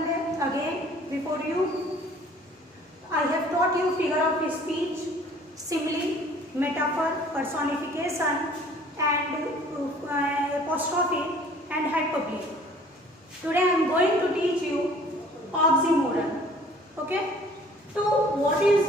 Pandey. Again, before you, I have taught you figure of speech, simile, metaphor, personification, and apostrophe and hyperbole. Today I am going to teach you oxymoron. Okay? So, what is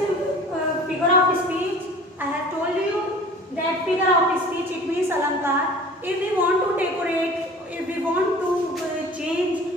figure of speech? I have told you that figure of speech, it means alankar. If we want to decorate, if we want to change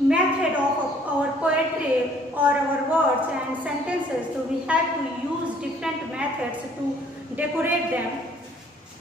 method of our poetry or our words and sentences, so we have to use different methods to decorate them.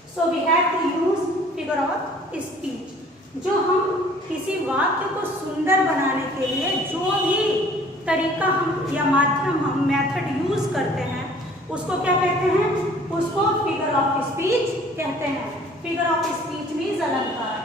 So we have to use figure of speech. जो हम किसी वाक्य को सुंदर बनाने के लिए जो भी तरीका हम या माध्यम हम मेथड यूज करते हैं उसको क्या कहते हैं? उसको फिगर ऑफ स्पीच कहते हैं. फिगर ऑफ स्पीच मीन्स अलंकार.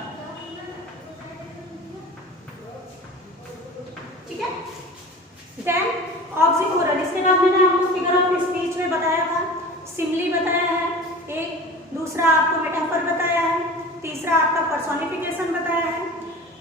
ठीक है. देन ऑक्सीमोरन, इसके बाद मैंने आपको फिगर ऑफ स्पीच में बताया था, सिमिली बताया है एक, दूसरा आपको मेटाफर बताया है, तीसरा आपका पर्सोनिफिकेशन बताया है,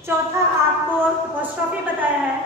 चौथा आपको एपोस्ट्रोफी बताया है,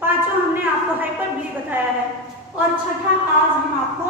पांचवा हमने आपको हाइपरबोली बताया है और छठा आज हम आपको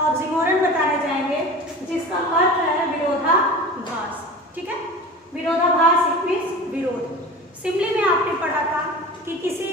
ऑक्सीमोरन बताने जाएंगे जिसका अर्थ है विरोधाभास. ठीक है. विरोधाभास इट मीन्स विरोध. सिमिली में आपने पढ़ा था कि किसी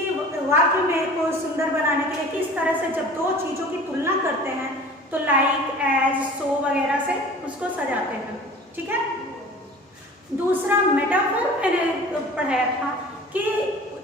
वाक्य में को सुंदर बनाने के लिए किस तरह से जब दो चीजों की तुलना करते हैं तो लाइक, एज, सो वगैरह से उसको सजाते हैं. ठीक है. दूसरा मेटाफर मैंने पढ़ाया था कि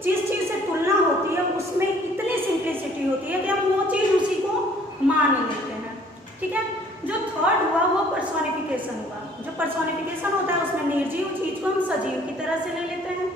जिस चीज से तुलना होती है उसमें इतनी सिंप्लिसिटी होती है कि हम वो चीज उसी को मान लेते हैं. ठीक है. जो थर्ड हुआ वो पर्सोनिफिकेशन हुआ. जो पर्सोनिफिकेशन होता है उसमें निर्जीव चीज को हम सजीव की तरह से ले लेते हैं.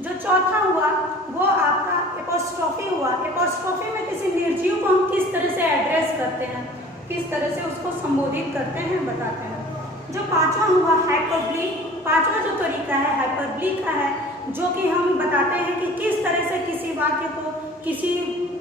जो चौथा हुआ वो आपका एपोस्ट्रोफी हुआ. एपोस्ट्रोफी में किसी निर्जीव को हम किस तरह से एड्रेस करते हैं, किस तरह से उसको संबोधित करते हैं, बताते हैं. जो पांचवा हुआ हाइपरबोली. पांचवा जो तरीका है हाइपरबोली का है, जो कि हम बताते हैं कि किस तरह से किसी वाक्य को किसी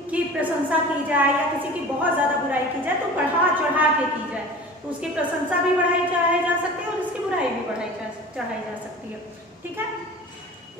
की प्रशंसा की जाए या किसी की बहुत ज्यादा बुराई की जाए तो बढ़ा चढ़ा के की जाए, तो उसकी प्रशंसा भी बढ़ाई चढ़ाई जा सकती है और उसकी बुराई भी बढ़ाई चढ़ाई जा सकती है. ठीक है.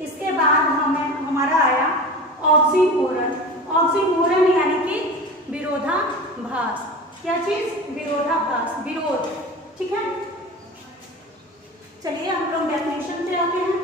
इसके बाद हमारा आया ऑक्सीमोरन. ऑक्सीमोरन यानी कि विरोधाभास. क्या चीज? विरोधाभास, विरोध. ठीक है. चलिए हम लोग डेफिनेशन पे आते हैं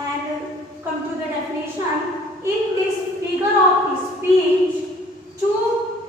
and come to the definition. In this figure of speech two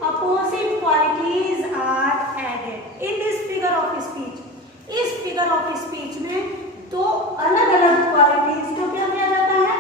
opposite qualities are added. In this figure of speech, इस फिगर ऑफ स्पीच में दो अलग अलग क्वालिटीज को क्या किया जाता है?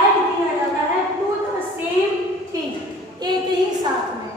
ऐड किया जाता है टू द सेम थिंग. एक ही साथ में,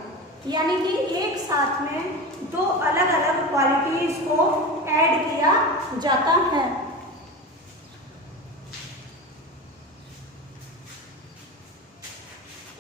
यानी कि एक साथ में दो अलग अलग क्वालिटीज को ऐड किया जाता है.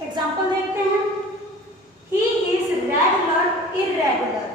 एग्जाम्पल देखते हैं. ही इज रेगुलर इर्रेगुलर,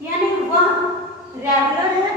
यानी वह रेगुलर है.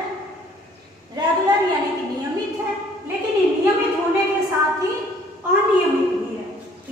रेगुलर यानी कि नियमित है, लेकिन ये नियमित होने के साथ ही अनियमित भी है,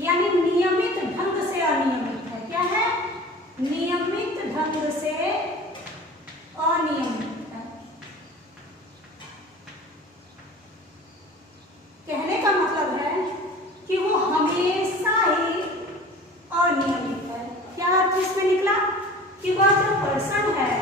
यानी नियमित ढंग से अनियमित है. क्या है? नियमित ढंग से अनियमित है. कहने का मतलब है कि वो हमेशा ही अनियमित है. क्या अर्थ इसमें निकला? कि वह जो पर्सन है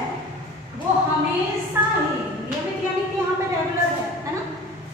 वो हमेशा ही नियमित, यानी कि यहाँ पे रेगुलर है ना,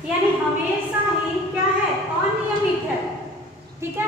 यानी हमेशा ही क्या है? अनियमित है. ठीक है.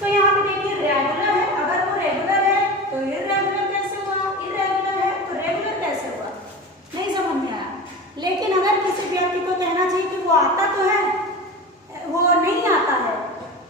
तो यहाँ पे देखिए रेगुलर है, अगर वो रेगुलर है तो इर्रेगुलर कैसे हुआ? इर्रेगुलर है तो रेगुलर कैसे हुआ? नहीं समझ में आया. लेकिन अगर किसी व्यक्ति को कहना चाहिए कि वो आता तो है, वो नहीं आता है,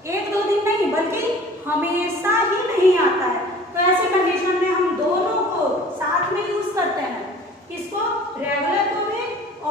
एक दो दिन नहीं बल्कि हमेशा ही नहीं आता है, तो ऐसे कंडीशन में हम दोनों को साथ में यूज करते हैं. किसको? रेगुलर को भी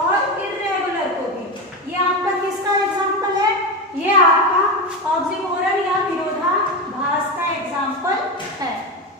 और इर्रेगुलर को भी. ये आपका किसका एग्जाम्पल है? ये आपका ऑक्सीमोरन या विरोधाभास का एग्जाम्पल है.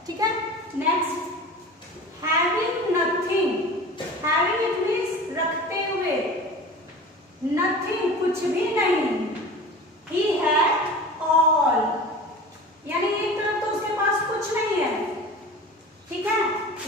ठीक है. Next, having nothing. Having it means रखते हुए, नथिंग कुछ भी नहीं. ही है ऑल, यानी एक तरफ तो उसके पास कुछ नहीं है, ठीक है,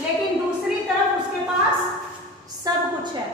लेकिन दूसरी तरफ उसके पास सब कुछ है.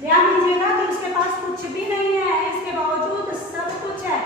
ध्यान दीजिएगा कि उसके पास कुछ भी नहीं है, इसके बावजूद सब कुछ है.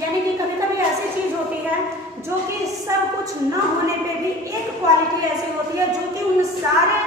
यानी कि कभी कभी ऐसी चीज होती है है जो कि सब कुछ न होने पे भी एक क्वालिटी ऐसी होती है जो कि उन सारे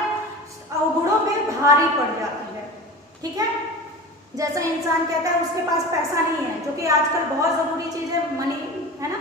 अवगुणों पे भारी पड़ जाती है। ठीक है, जैसा इंसान कहता है उसके पास पैसा नहीं है, जो कि आजकल बहुत जरूरी चीज है, मनी है ना,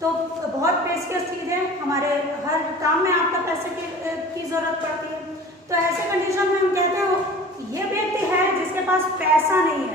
तो बहुत पेशकश चीज है, हमारे हर काम में आपका पैसे की जरूरत पड़ती है। तो ऐसे कंडीशन में हम कहते हैं ये व्यक्ति है जिसके पास पैसा नहीं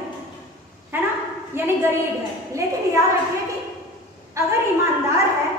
है ना, यानी गरीब है, लेकिन याद रखिए कि अगर ईमानदार है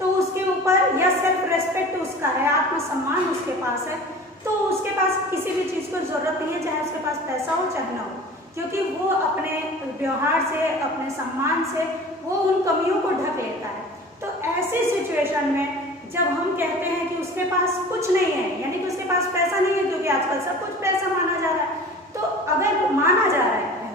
तो उसके ऊपर या सेल्फ रेस्पेक्ट उसका है, आत्मसम्मान उसके पास है, तो उसके पास किसी भी चीज को जरूरत नहीं है, चाहे उसके पास पैसा हो चाहे ना हो, क्योंकि वो अपने व्यवहार से, अपने सम्मान से वो उन कमियों को ढक लेता है। तो ऐसी सिचुएशन में जब हम कहते हैं कि उसके पास कुछ नहीं है, यानी कि उसके पास पैसा नहीं है, क्योंकि आजकल सब कुछ पैसा माना जा रहा है, तो अगर माना जा रहा है,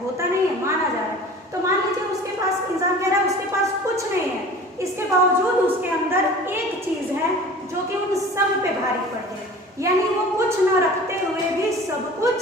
होता नहीं है, माना जा रहा है, तो मान लीजिए उसके पास, इंसान कह रहा है उसके पास कुछ नहीं है, इसके बावजूद उसके अंदर एक चीज है जो कि उन सब पे भारी पड़ गई, यानी वो कुछ न रखते हुए भी सब कुछ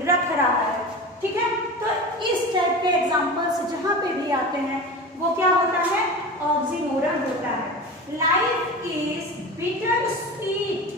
रख रहा है। ठीक है, तो इस टाइप के एग्जांपल्स जहां पे भी आते हैं वो क्या होता है, ऑक्सीमोरन होता है। लाइफ इज बिटर स्वीट,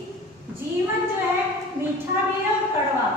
जीवन जो है मीठा भी है और कड़वा।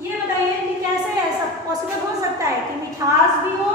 ये बताइए कि कैसे ऐसा पॉसिबल हो सकता है कि मिठास भी हो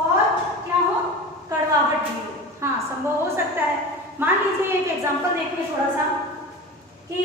और क्या हो, कड़वाहट भी हो। हाँ, संभव हो सकता है। मान लीजिए एक एग्जांपल देखिए थोड़ा सा कि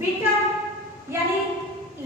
बिटर यानी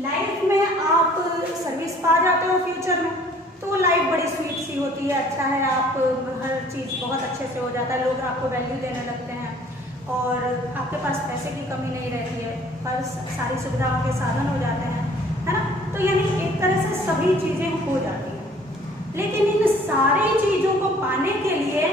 लाइफ में आप सर्विस पा जाते हो फ्यूचर में, तो लाइफ बड़ी स्वीट सी होती है, अच्छा है, आप हर चीज़ बहुत अच्छे से हो जाता है, लोग आपको वैल्यू देने लगते हैं और आपके पास पैसे की कमी नहीं रहती है, हर सारी सुविधाओं के साधन हो जाते हैं, है ना। तो यानी एक तरह से सभी चीज़ें हो जाती हैं, लेकिन इन सारी चीज़ों को पाने के लिए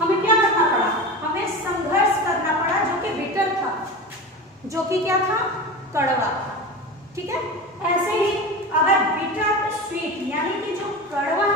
हमें क्या करना पड़ा, हमें संघर्ष करना पड़ा, जो कि बिटर था, जो कि क्या था, कड़वा था। ठीक है, ऐसे ही अगर बिटर स्वीट यानी कि जो कड़वा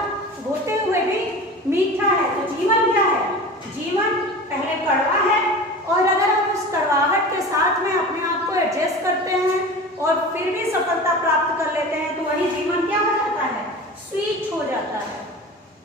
होते हुए भी मीठा है, तो जीवन क्या है, जीवन पहले कड़वा है, और अगर हम उस कड़वाहट के साथ में अपने आप को एडजस्ट करते हैं और फिर भी सफलता प्राप्त कर लेते हैं, तो वही जीवन क्या हो जाता है, स्वीट हो जाता है।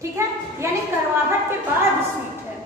ठीक है, यानी कड़वाहट के बाद स्वीट है।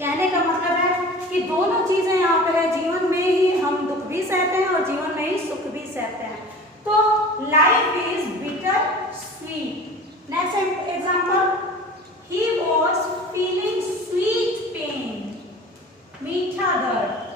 कहने का मतलब है कि दोनों चीजें यहाँ पर है, जीवन में ही हम दुख भी सहते हैं और जीवन में ही सुख भी सहते हैं। तो life is bitter sweet. Next example, he was feeling sweet pain, मीठा दर्द।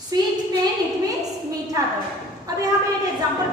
स्वीट पेन इट मीन्स मीठा दर्द। अब यहाँ पे एक एग्जांपल,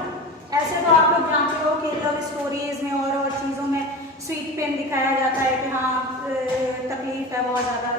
ऐसे तो आप लोग जानते हो कि लव स्टोरीज में और चीजों में स्वीट पेन दिखाया जाता है कि हाँ तकलीफ है, बहुत ज़्यादा है,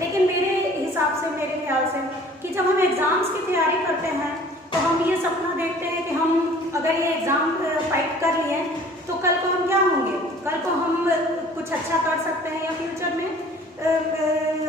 लेकिन मेरे हिसाब से, मेरे ख्याल से कि जब हम एग्ज़ाम्स की तैयारी करते हैं तो हम ये सपना देखते हैं कि हम अगर ये एग्ज़ाम फाइट कर लिए तो कल को हम क्या होंगे, कल को हम कुछ अच्छा कर सकते हैं या फ्यूचर में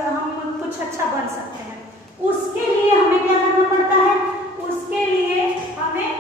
हम कुछ अच्छा बन सकते हैं। उसके लिए हमें क्या करना पड़ता है, उसके लिए हमें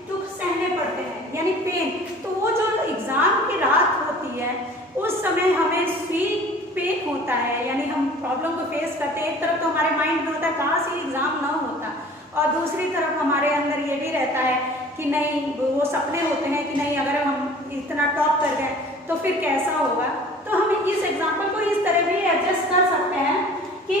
दुख सहने पड़ते हैं, यानी पेन। तो वो जो एग्जाम की रात होती है उस समय हमें स्वीट पेन होता है, यानी हम प्रॉब्लम को फेस करते हैं। एक तरफ तो हमारे माइंड में होता है काश ये एग्जाम ना होता, और दूसरी तरफ हमारे अंदर ये भी रहता है कि नहीं, वो सपने होते हैं कि नहीं अगर हम इतना टॉप कर गए तो फिर कैसा होगा। तो हम इस एग्जाम्पल को इस तरह भी एडजस्ट कर सकते हैं कि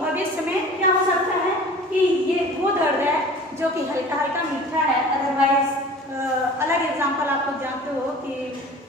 भविष्य में क्या हो सकता है कि ये वो दर्द है जो कि हल्का हल्का मीठा है, अदरवाइज अलग एग्जाम्पल आप लोग जानते हो कि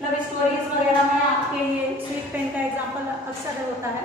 लव स्टोरीज वगैरह में आपके ये स्वीट पेन का एग्जाम्पल अक्सर होता है।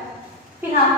फिलहाल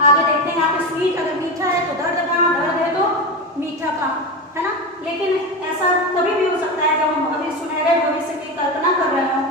आगे देखते हैं, यहाँ पे स्वीट अगर मीठा है तो दर्द कहाँ, दर्द है तो मीठा कहाँ, है ना। लेकिन ऐसा कभी भी हो सकता है जब हम अभी सुनहरे भविष्य की कल्पना कर रहे हो,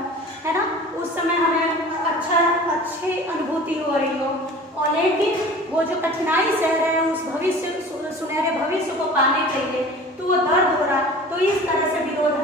है ना, उस समय हमें अच्छी अनुभूति हो रही हो, और लेकिन वो जो कठिनाई सह रहे हैं उस भविष्य, सुनहरे भविष्य को पाने के लिए, तो वो दर्द हो रहा। तो इस तरह से विरोध,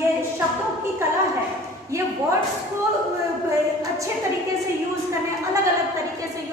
ये शब्दों की कला है, ये वर्ड्स को अच्छे तरीके से यूज करने, अलग अलग तरीके से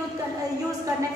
यूज करने,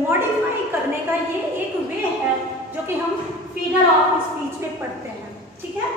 मॉडिफाई करने का ये एक वे है जो कि हम फिगर ऑफ स्पीच में पढ़ते हैं। ठीक है,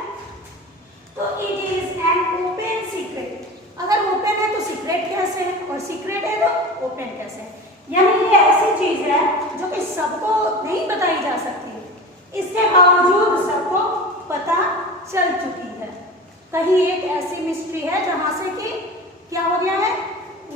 तो it is an open secret. अगर ओपन है तो सीक्रेट कैसे है, और सीक्रेट है तो ओपन कैसे है, यानी ये ऐसी चीज है जो कि सबको नहीं बताई जा सकती, इसके बावजूद सबको पता चल चुकी है। कहीं एक ऐसी मिस्ट्री है जहां से कि हो गया है,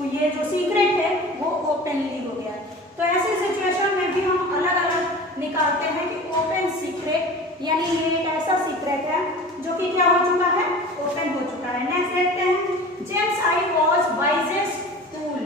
ये जो सीक्रेट है वो ओपनली हो गया है। तो ऐसे सिचुएशन में भी हम अलग अलग निकालते हैं कि ओपन सीक्रेट यानी ये एक ऐसा सीक्रेट है जो कि क्या हो चुका है, ओपन हो चुका है। नेक्स्ट देखते हैं, James I was wisest fool.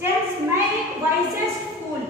James मैं एक वाइजेस्ट फूल,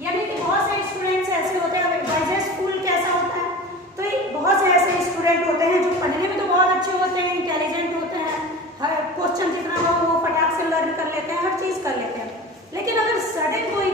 यानी कि बहुत से स्टूडेंट्स ऐसे होते हैं, वाइजेस्ट फूल कैसा होता है, तो बहुत से ऐसे स्टूडेंट होते हैं जो पढ़ने में तो बहुत अच्छे होते हैं, इंटेलिजेंट होते हैं, हर क्वेश्चन जितना हो वो फटाक से लर्न कर लेते हैं, हर चीज कर लेते हैं, लेकिन अगर सडन कोई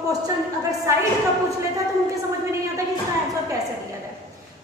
क्वेश्चन अगर साइड का पूछ लेता है तो उनके समझ में नहीं आता कि इसका आंसर कैसे दिया जाए,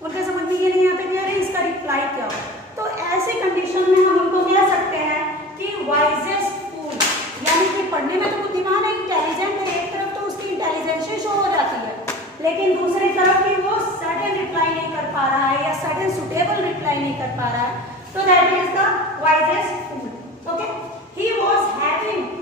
उनके समझ में ये नहीं आता कि अरे इसका रिप्लाई क्या हो। तो ऐसी कंडीशन में हम उनको कह सकते हैं कि वाइजेस्ट फूल, यानी कि पढ़ने में तो बुद्धिमान है, इंटेलिजेंट है, एक तरफ तो उसकी इंटेलिजेंस शो हो जाती है, लेकिन दूसरी तरफ कि वो सडन रिप्लाई नहीं कर पा रहा है या सडन सुटेबल रिप्लाई नहीं कर पा रहा है, तो that is the wisest fool. Okay, he was having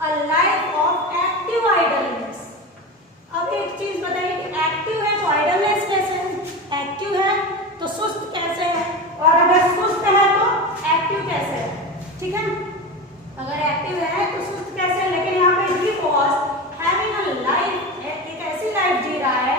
a life of active idleness. अब एक चीज बताइए कि एक्टिव है तो आइडलनेस कैसे है, एक्टिव है तो सुस्त कैसे है, और अगर सुस्त है तो एक्टिव कैसे है, ठीक है, अगर एक्टिव है तो सुस्त कैसे है, लेकिन यहाँ पे ही वाज हैविंग अ लाइफ, एक ऐसी लाइफ जी रहा है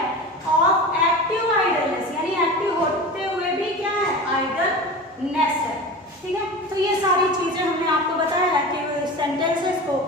ऑफ एक्टिव आइडलनेस, यानी एक्टिव होते हुए भी क्या है, आइडलनेस है, ठीक है। तो ये सारी चीजें हमने आपको बताया है कि सेंटेंसेस को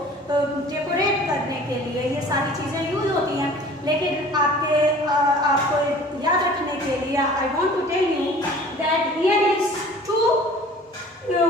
डेकोरेट करने के लिए ये सारी चीजें यूज होती हैं, लेकिन आपको याद रखने के लिए I want to tell you that here is two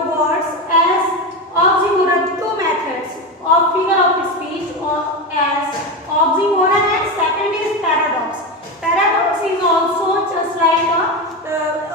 words as oxymoron, two methods of figure of speech or as oxymoron, and second is paradox. Paradox is also just like a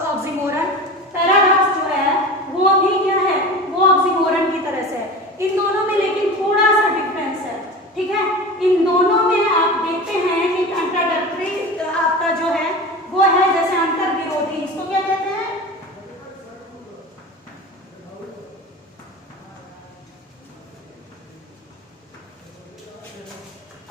oxymoron. Paradox जो है वो भी क्या है, वो oxymoron की तरह से है, इन दोनों में लेकिन थोड़ा सा डिफरेंस है, ठीक है। इन दोनों में आप देखते हैं कि कंट्राडिक्टरी आपका जो है वो है जैसे अंतर विरोधी, इसको क्या कहते हैं,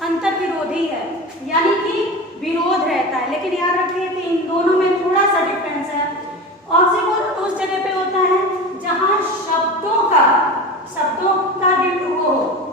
अंतर विरोधी है, यानी कि विरोध रहता है, लेकिन याद रखिए कि इन दोनों में थोड़ा सा डिफरेंस है। ऑक्सीमोरन उस जगह पे होता है जहां शब्दों का वो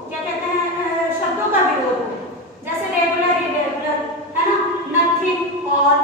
क्या कहते हैं, शब्दों का विरोध हो, जैसे रेगुलर इरेगुलर है ना, नथिंग और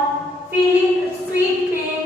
feeling, sweet pain,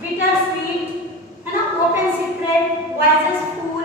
bitter sweet है ना, ओपन सीक्रेट, वाइजेस्ट फूल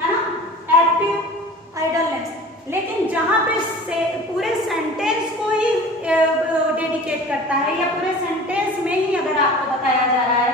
है ना, एक्टिव आइडलनेस। लेकिन जहां पे पूरे सेंटेंस को ही डेडिकेट करता है या पूरे सेंटेंस में ही अगर आपको बताया जा रहा है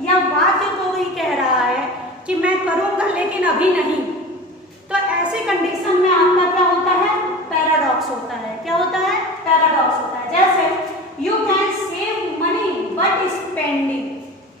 या वाक्य को ही कह रहा है कि मैं करूंगा लेकिन अभी नहीं, तो ऐसी कंडीशन में आपका क्या होता है, पैराडॉक्स होता है। क्या होता है, पैराडॉक्स होता है। जैसे you can save money but spending,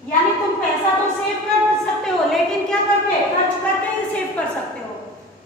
यानी तुम पैसा तो सेव कर सकते हो लेकिन क्या करके, खर्च करके ही सेव कर सकते हो,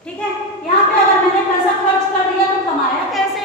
ठीक है। यहाँ पे अगर मैंने पैसा खर्च कर दिया तो कमाया कैसे,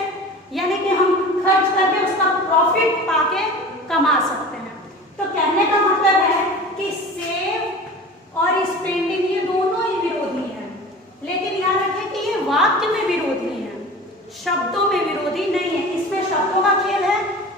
यानी कि हम खर्च करके उसका प्रॉफिट पाके कमा सकते हैं। तो कहने का मतलब है कि सेव और स्पेंडिंग ये दोनों ही विरोधी हैं, लेकिन याद रखें कि ये वाक्य में विरोधी हैं, शब्दों में विरोधी नहीं है। इसमें शब्दों का खेल है,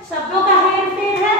शब्दों का हेरफेर है,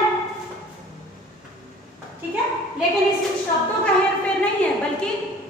ठीक है, लेकिन इसमें शब्दों का हेरफेर नहीं है बल्कि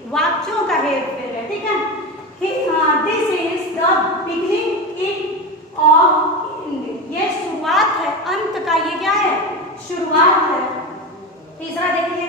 वाक्यों का हेरफेर है, ठीक है। This is the beginning of and, ये शुरुआत है अंत का, ये क्या है, शुरुआत है। तीसरा देखिए,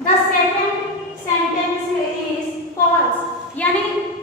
the second sentence is false, यानी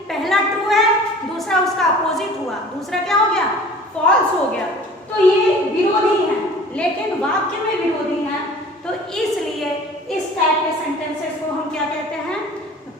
पहला ट्रू है, दूसरा उसका अपोजिट हुआ, दूसरा क्या हो गया, फॉल्स हो गया। तो ये विरोधी है लेकिन वाक्य में विरोधी है, तो इसलिए इस टाइप के सेंटेंसेस को हम क्या कहते हैं,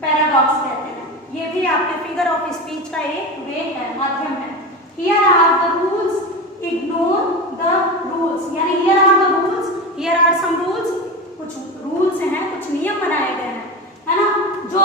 पैराडॉक्स कहते हैं। ये भी आपके फिगर ऑफ स्पीच का एक वे है, माध्यम है। Here are the rules, ignore the rules, यानी here are the rules, here are some rules, कुछ रूल्स हैं, कुछ नियम बनाए गए हैं, है ना, जो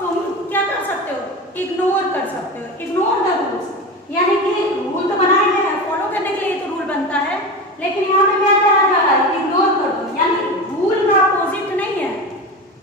तुम क्या कर सकते हो, इग्नोर कर सकते हो। इग्नोर द रूल्स, यानी कि रूल तो बनाए गए हैं, फॉलो करने के लिए तो रूल बनता है, लेकिन यहाँ पे क्या कहा जा रहा है, इग्नोर कर दो, यानी रूल का अपोजिट नहीं है,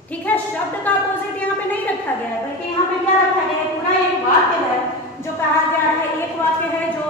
ठीक है, शब्द का अपोजिट यहाँ पे नहीं रखा गया है, बल्कि यहाँ पे क्या रखा गया है, पूरा एक वाक्य है जो कहा जा रहा है, एक वाक्य है जो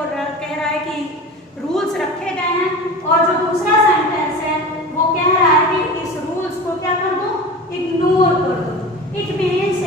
कह रहा है कि रूल्स रखे गए हैं, और जो दूसरा सेंटेंस है वो कह रहा है कि इस रूल्स को क्या कर दो, इग्नोर कर दो। It means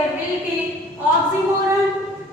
there will be oxymoron,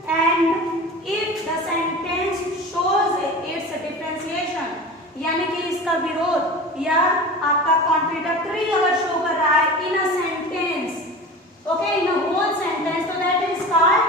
and if the sentence shows its differentiation, यानी कि इसका विरोध या आपका कॉन्ट्रडिक्टरी अगर शो कर रहा है in a sentence, okay, in a whole sentence, तो that is called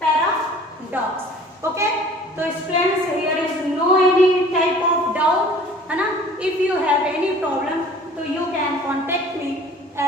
paradox. Okay, तो students here is no any type of doubt, है ना? If you have any problem तो you can contact me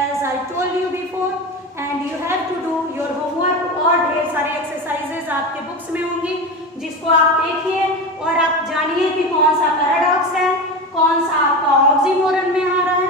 as I told you before, and you have to do your homework. और ढेर सारी exercises आपके books में होंगी जिसको आप देखिए और आप जानिए कि कौन सा पैराडॉक्स है, कौन सा आपका ऑक्सीमोरन में आ रहा है।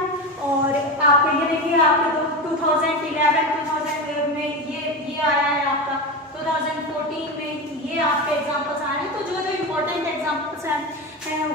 और आपको ये देखिए आपके 2011 में ये आया है, आपका 2014 में ये आपके एग्जाम्पल्स आए हैं। तो जो जो इम्पोर्टेंट एग्जाम्पल्स हैं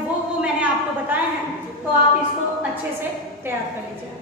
वो मैंने आपको बताए हैं, तो आप इसको अच्छे से तैयार कर लीजिए।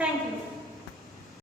Thank you.